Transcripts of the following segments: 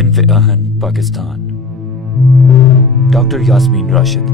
सिंफ-ए-आहन Pakistan. Doctor Yasmin Rashid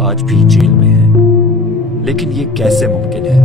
आज भी jail में है, लेकिन ये कैसे मुमकिन है?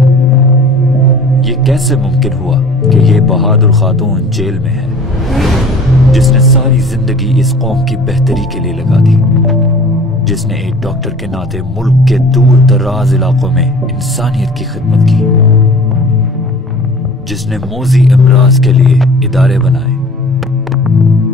ये कैसे मुमकिन हुआ कि ये बहादुर खातून जेल में है, जिसने सारी जिंदगी इस कौम की बेहतरी के लिए लगा दी, जिसने एक डॉक्टर के नाते मुल्क के दूर दराज इलाकों में इंसानियत की खिदमत की, जिसने मोजी अमराज के लिए इदारे बनाए,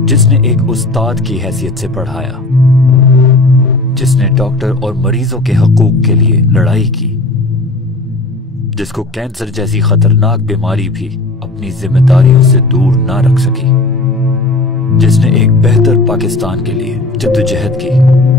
जिसने एक उस्ताद की हैसियत से पढ़ाया, जिसने डॉक्टर और मरीजों के हकूक के लिए लड़ाई की, जिसको कैंसर जैसी खतरनाक बीमारी भी अपनी जिम्मेदारियों से दूर ना रख सकी, जिसने एक बेहतर पाकिस्तान के लिए जद्दोजहद की।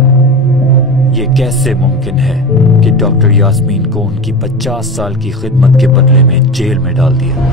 ये कैसे मुमकिन है कि डॉक्टर यास्मीन को उनकी 50 साल की खिदमत के बदले में जेल में डाल दिया?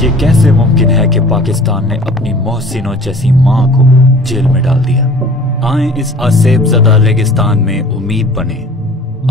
ये कैसे मुमकिन है कि पाकिस्तान ने अपनी मोहसिनों जैसी मां को जेल में डाल दिया? आए इस आसेब ज़दा रेगिस्तान में उम्मीद बने,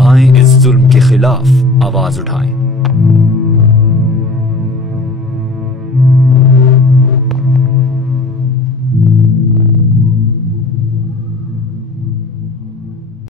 आए इस जुल्म के खिलाफ आवाज उठाएं।